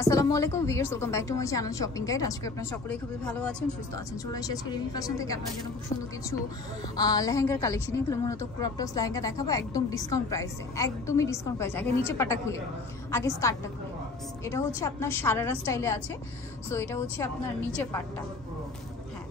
আসসালামু আলাইকুম viewers, welcome back to my channel shopping guide. আজকে আপনারা সকলেই খুবই ভালো আছেন, সুস্থ আছেন। চলে এসেছি আজকে রিমি ফ্যাশন থেকে আপনার জন্য খুব সুন্দর কিছু লেহেঙ্গার কালেকশন। এগুলো মূলত ক্রপ টপস লেহেঙ্গা দেখাবো একদম ডিসকাউন্ট প্রাইসে, একদমই ডিসকাউন্ট প্রাইসে। আগে নিচে পাটা খুলে, আগে স্কার্টটা খুলে। এটা হচ্ছে আপনার সারারা স্টাইলে আছে। সো এটা হচ্ছে আপনার নিচে পাটটা। হ্যাঁ,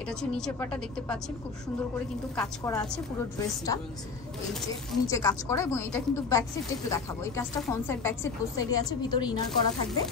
এটা হচ্ছে নিচের পাটটা দেখতে পাচ্ছেন, খুব সুন্দর করে কিন্তু কাজ করা আছে পুরো ড্রেসটা। এই যে নিচে কাজ করা, এবং এটা কিন্তু ব্যাক সাইডটা একটু দেখাবো। এই কাজটা front side back side post সাইডে আছে, ভিতরে ইনার করা থাকবে।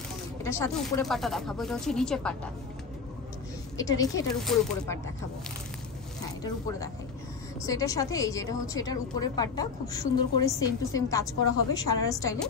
এটার সাথে উপরে পাটটা দেখাবো, এটা হচ্ছে নিচের পাটটা। এটা রেখে এটার উপরে পাট দেখাবো। হ্যাঁ, এটার উপরে দেখাই। সো এটার সাথে এই যে এটা হচ্ছে এটার উপরের পাটটা, খুব সুন্দর করে সেম টু সেম কাজ করা হবে সারারা স্টাইলে,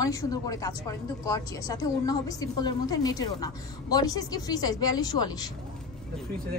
অনেক সুন্দর করে কাজ করা, কিন্তু গর্জিয়াস। সাথে ওড়না হবে সিম্পলের মধ্যে, নেটের ওড়না। বডি সাইজ কি ফ্রি সাইজ 42-44?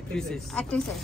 একটাই সাইজ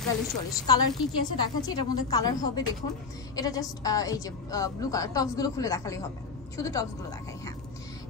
42-44। কালার কি কি আছে দেখাচ্ছি। এটার মধ্যে কালার হবে দেখুন। এটা জাস্ট এই যে ব্লু কালার, টপসগুলো খুলে দেখালেই হবে, শুধু টপসগুলো দেখাই। হ্যাঁ,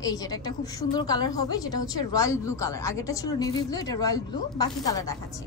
এই যে এটা একটা খুব সুন্দর কালার হবে, যেটা হচ্ছে রয়্যাল ব্লু কালার। আগেটা ছিল নেভি ব্লু, এটা রয়্যাল ব্লু। বাকি কালার দেখাচ্ছি।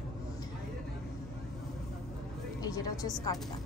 এই যেটা হচ্ছে স্কার্টটা,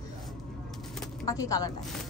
বাকি কালার দেখাই।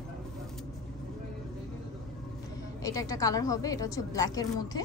এটা একটা কালার হবে, এটা হচ্ছে ব্ল্যাকের মধ্যে।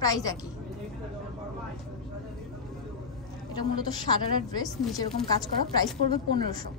প্রাইস একই। এটা মূলত সারারা ড্রেস, নিচে এরকম কাজ করা। প্রাইস পড়বে 1500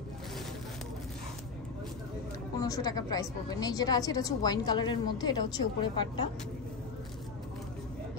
টাকা প্রাইস পড়বে। নেই যেটা আছে এটা হচ্ছে ওয়াইন কালারের মধ্যে, এটা হচ্ছে উপরে পাটটা।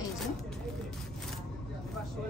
এই যে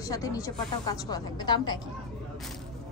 সাথে নিচে পাটটাও কাজ করা থাকবে। দামটা কি?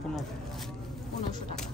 1500 টাকা।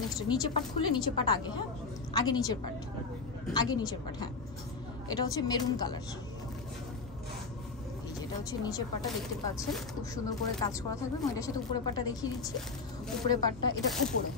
নেক্সট নিচে পাট খুলে, নিচে পাট আগে। হ্যাঁ, আগে নিচের পাট, আগে নিচের পাট। হ্যাঁ, এটা হচ্ছে মেরুন কালার। এটা হচ্ছে নিচের পাটটা দেখতে পাচ্ছেন, খুব সুন্দর করে কাজ করা থাকবে। এবং এটার সাথে উপরে পাটটা দেখিয়ে দিচ্ছি। উপরে পাটটা এটা উপরে,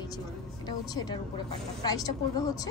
এই যে এটা হচ্ছে এটার উপরে পাটটা। প্রাইসটা পড়বে হচ্ছে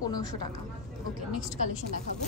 1500 টাকা। ওকে, নেক্সট কালেকশন দেখাবো।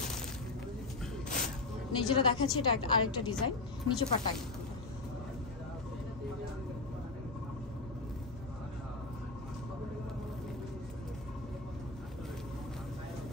যেটা দেখাচ্ছি এটা আরেকটা ডিজাইন। নিচে পাটটা আগে।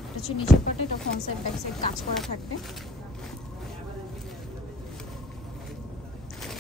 এটা হচ্ছে নিচের পাটটা, এটা ফ্রন্ট সাইড ব্যাক সাইড কাজ করা থাকবে।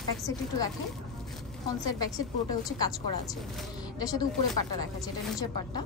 ব্যাক সাইড একটু দেখাই। ফ্রন্ট সাইড ব্যাক সাইড পুরোটা হচ্ছে কাজ করা আছে। এটার সাথে উপরে পাটটা দেখাচ্ছে, এটা নিচের পাটটা।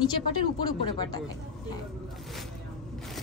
নিচের পাটের উপরে পাট দেখায়। হ্যাঁ,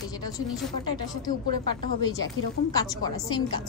এই যেটা হচ্ছে নিচের পাটটা, এটার সাথে উপরে পাটটা হবে এই যে একই রকম কাজ করা, সেম কাজ।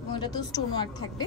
এবং এটা তো স্টোন ওয়ার্ক থাকবে।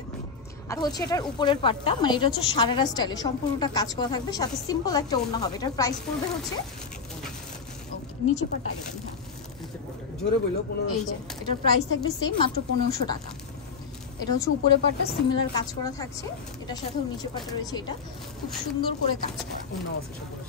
আর হচ্ছে এটার উপরের পাটটা, মানে এটা হচ্ছে সারারা স্টাইলে সম্পূর্ণটা কাজ করা থাকবে, সাথে সিম্পল একটা ওড়না হবে। এটার প্রাইস পড়বে হচ্ছে নিচে পাটটা আগে। হ্যাঁ, জোরে বলো 1500। এই যে এটার প্রাইস থাকবে সেম, মাত্র 1500 টাকা। এটা হচ্ছে উপরে পাটটা সিমিলার কাজ করা থাকছে, এটার সাথেও নিচে পাটটা রয়েছে। এটা খুব সুন্দর করে কাজ করা,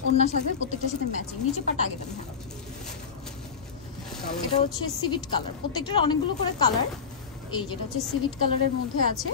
ওড়নার সাথে প্রত্যেকটার সাথে ম্যাচিং। নিচে পাটটা আগে দেন। হ্যাঁ, এটা হচ্ছে সিভিট কালার, প্রত্যেকটার অনেকগুলো করে কালার। এই যেটা হচ্ছে সিভিট কালারের মধ্যে আছে,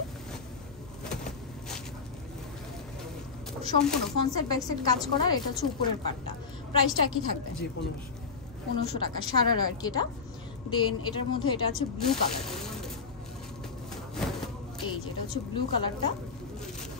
সম্পূর্ণ ফ্রন্ট সাইড ব্যাক সাইড কাজ করার। এটা হচ্ছে উপরের পাটটা। প্রাইসটা একই থাকবে, 1500 টাকা সারারা আর কি এটা। দেন এটার মধ্যে এটা আছে ব্লু কালার। এই যে এটা হচ্ছে ব্লু কালারটা,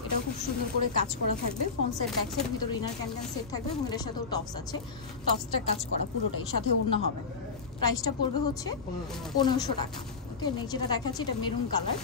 এটাও খুব সুন্দর করে কাজ করা থাকবে। ফ্রন্ট সাইড ব্যাক সাইড, ভিতরে ইনার ক্যানক্যান সেট থাকবে, এবং এটার সাথেও টপস আছে। টপসটা কাজ করা পুরোটাই, সাথে ওড়না হবে। প্রাইসটা পড়বে হচ্ছে 1500 টাকা। ওকে, নেক্সট যেটা দেখাচ্ছি এটা মেরুন কালার।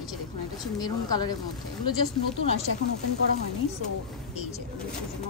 এই যে দেখুন, এটা হচ্ছে মেরুন কালারের মধ্যে। এগুলো জাস্ট নতুন আসছে, এখন ওপেন করা হয়নি। সো এই যে জন্য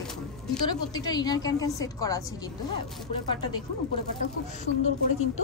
দেখুন, ভিতরে প্রত্যেকটা ইনার ক্যান সেট করা আছে কিন্তু। হ্যাঁ, উপরের পাটটা দেখুন, উপরের পাটটা খুব সুন্দর করে কিন্তু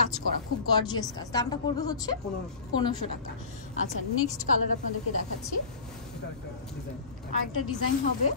কাজ করা, খুব গর্জিয়াস কাজ। দামটা পড়বে হচ্ছে 1500 টাকা। আচ্ছা, নেক্সট কালার আপনাদেরকে দেখাচ্ছি। আরেকটা ডিজাইন হবে,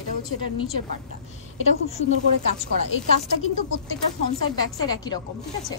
এটা হচ্ছে এটার নিচের পাটটা। এটা খুব সুন্দর করে কাজ করা। এই কাজটা কিন্তু প্রত্যেকটা ফ্রন্ট সাইড ব্যাক সাইড একই রকম, ঠিক আছে।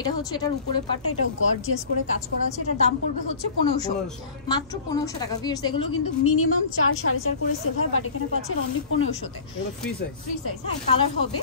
এটা হচ্ছে এটার উপরের পাটটা, এটাও গর্জিয়াস করে কাজ করা আছে। এটার দাম পড়বে হচ্ছে 1500, মাত্র 1500 টাকা। ভিউয়ার্স, এগুলো কিন্তু মিনিমাম 4-4.5 করে সেল হয়, বাট এখানে পাচ্ছেন অনলি 1500-তে। Free size. হ্যাঁ, কালার হবে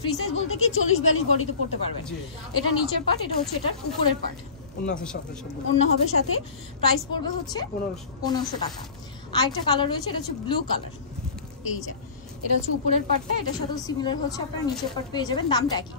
ফ্রি সাইজ বলতে কি 40-42 বডিতে পড়তে পারবেন। এটা নিচের পাট, এটা হচ্ছে এটার উপরের পাট। ওড়না হবে সাথে। প্রাইস পড়বে হচ্ছে 1500 টাকা। আরেকটা কালার রয়েছে, এটা হচ্ছে ব্লু কালার। এই যে এটা হচ্ছে উপরের পাটটা, এটার সাথেও সিমিলার হচ্ছে আপনারা নিচের পাট পেয়ে যাবেন। দামটা কি?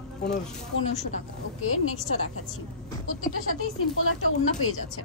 1500 টাকা। ওকে, নেক্সটটা দেখাচ্ছি। প্রত্যেকটার সাথেই সিম্পল একটা ওড়না পেয়ে যাচ্ছে,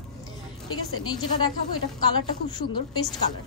ঠিক আছে। নেক্সট যেটা দেখাবো, এটা কালারটা খুব সুন্দর, পেস্ট কালার।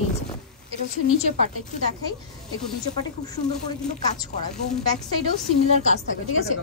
এই যে এটা হচ্ছে নিচের পাটটা, একটু দেখাই। দেখুন, নিচের পাটে খুব সুন্দর করে কিন্তু কাজ করা, এবং ব্যাক সাইডেও সিমিলার কাজ থাকে, ঠিক আছে।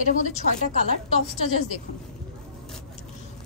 এটার মধ্যে 6টা কালার। টপসটা জাস্ট দেখুন,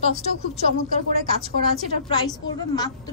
টপসটাও খুব চমৎকার করে কাজ করা আছে। এটার প্রাইস পড়বে মাত্র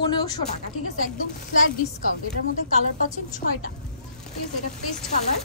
1500 টাকা, ঠিক আছে, একদম ফ্ল্যাট ডিসকাউন্ট। এটার মধ্যে কালার পাচ্ছেন 6টা, ঠিক আছে। এটা পেস্ট কালার,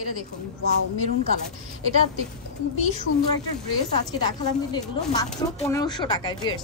এটা দেখুন ওয়াও মেরুন কালার। এটা খুবই সুন্দর একটা ড্রেস আজকে দেখালাম, কিন্তু এগুলো মাত্র 1500 টাকায় ড্রেস।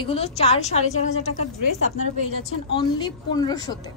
এগুলো 4-4500 টাকার ড্রেস আপনারা পেয়ে যাচ্ছেন অনলি 1500-তে।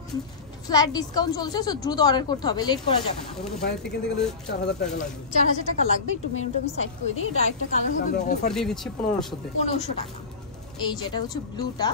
ফ্ল্যাট ডিসকাউন্ট চলছে, সো দ্রুত অর্ডার করতে হবে, লেট করা যাবে না। বাইরে থেকে কিনতে গেলে 4000 টাকা লাগবে। 4000 টাকা লাগবে। একটু মেরুনটা আমি সাইড করে দিই। এটা একটা কালার হবে, আমরা অফার দিয়ে দিচ্ছি 1500-তে। 1500 টাকা। এই যেটা হচ্ছে ব্লুটা,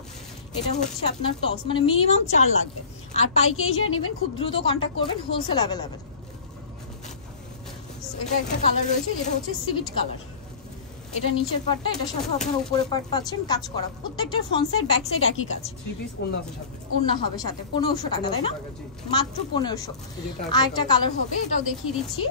এটা হচ্ছে আপনার টপস, মানে মিনিমাম 4 লাগবে। আর পাইকারি যারা নেবেন খুব দ্রুত কন্ট্যাক্ট করবেন, হোলসেল অ্যাভেলেবেল। এটা একটা কালার রয়েছে যেটা হচ্ছে সিভিট কালার। এটা নিচের পার্টটা, এটার সাথে আপনারা উপরের পার্ট পাচ্ছেন কাজ করা। প্রত্যেকটার ফ্রন্ট সাইড ব্যাক সাইড একই কাজ। 3 পিস ওন্না আছে সাথে। ওন্না হবে সাথে। 1500 টাকা, তাই না? মাত্র 1500। আর একটা কালার হবে, এটাও দেখিয়ে দিচ্ছি।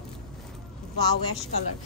ওয়াও অ্যাশ কালার,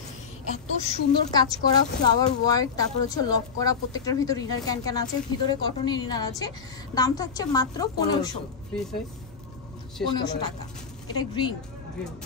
এত সুন্দর কাজ করা, ফ্লাওয়ার ওয়ার্ক, তারপর হচ্ছে লক করা। প্রত্যেকটার ভিতর ইনার ক্যান আছে, ভিতরে কটনের ইনার আছে। দাম থাকছে মাত্র 1500। ফ্রি সাইজ 1500 টাকা। এটা গ্রিন,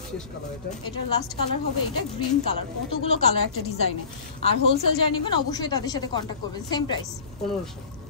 শেষ কালার। এটা লাস্ট কালার হবে, এটা গ্রিন কালার। কতগুলো কালার একটা ডিজাইনে। আর হোলসেল যারা নেবেন অবশ্যই তাদের সাথে কন্ট্যাক্ট করবেন। সেম প্রাইস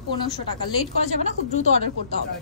1500 টাকা। লেট করা যাবে না, খুব দ্রুত অর্ডার করতে হবে।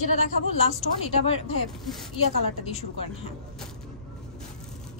যেটা দেখাবো লাস্ট ওয়ান, এটা আবার ভাই ইয়া কালারটা দিয়ে শুরু করেন। হ্যাঁ,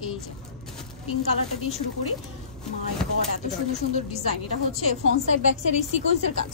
এই যে পিঙ্ক কালারটা দিয়ে শুরু করি। মাই গড, এত সুন্দর সুন্দর ডিজাইন। এটা হচ্ছে ফ্রন্ট সাইড ব্যাক সাইড এই সিকোয়েন্সের কাজ,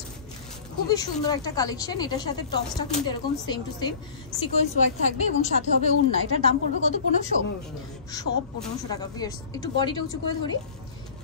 খুবই সুন্দর একটা কালেকশন। এটার সাথে টপসটা কিন্তু এরকম same to same sequence work থাকবে এবং সাথে হবে ওড়না। এটার দাম পড়বে কত? 1500। সব 1500 টাকা। ভিউয়ার্স একটু বডিটা উঁচু করে ধরি।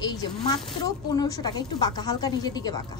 এই যে মাত্র 1500 টাকা, একটু বাঁকা, হালকা নিচের দিকে বাঁকা,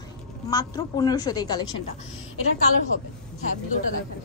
মাত্র 1500 এই কালেকশনটা। এটার কালার হবে, হ্যাঁ ব্লুটা দেখেন,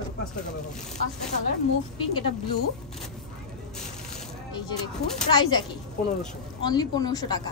5টা কালার। মুভ পিঙ্ক, এটা ব্লু। এই যে দেখুন প্রাইস একই 1500, অনলি 1500 টাকা।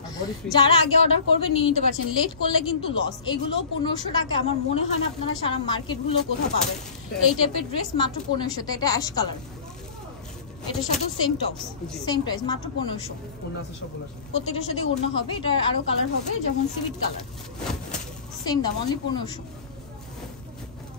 যারা আগে অর্ডার করবে নিয়ে নিতে পারছেন, লেট করলে কিন্তু লস। এগুলো 1500 টাকা আমার মনে হয় না আপনারা সারা মার্কেটগুলো কোথাও পাবেন। এই টাইপের ড্রেস মাত্র 1500 তে। এটা অ্যাশ কালার, এটার সাথে সেম টপস, সেম প্রাইস, মাত্র 1500। প্রত্যেকটার সাথে ওড়না হবে। এটা আরো কালার হবে, যেমন সিভিট কালার, সেম দাম, অনলি 1500।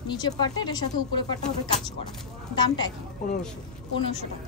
নিচের পার্টটা এটার সাথে উপরের পার্টটা হবে কাজ করা। দামটা একই 1500 টাকা।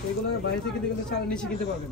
সেগুলো বাইরে থেকে কিনতে গেলে 4 নিচে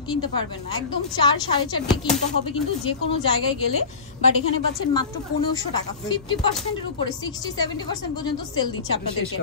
কিনতে পারবেন না, একদম 4-4.5 দিয়ে কিনতে হবে কিন্তু যে কোনো জায়গায় গেলে। বাট এখানে পাচ্ছেন মাত্র 1500 টাকা। 50% এর উপরে 60-70% পর্যন্ত সেল দিচ্ছে আপনাদেরকে।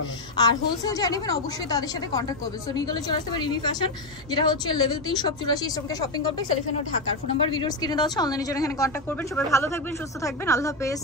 আর হোলসেল যারা নেবেন অবশ্যই তাদের সাথে কন্ট্যাক্ট করবেন। সো নিয়ে গেলে চলে আসতে পারে রিমি ফ্যাশন, যেটা হচ্ছে লেভেল 3 সব 84 eastern shopping complex, elephant road, ঢাকার। ফোন নাম্বার ভিডিওর স্ক্রিনে দেওয়া আছে, অনলাইনে যারা এখানে কন্ট্যাক্ট করবেন। সবাই ভালো থাকবেন, সুস্থ থাকবেন, আল্লাহ হাফেজ।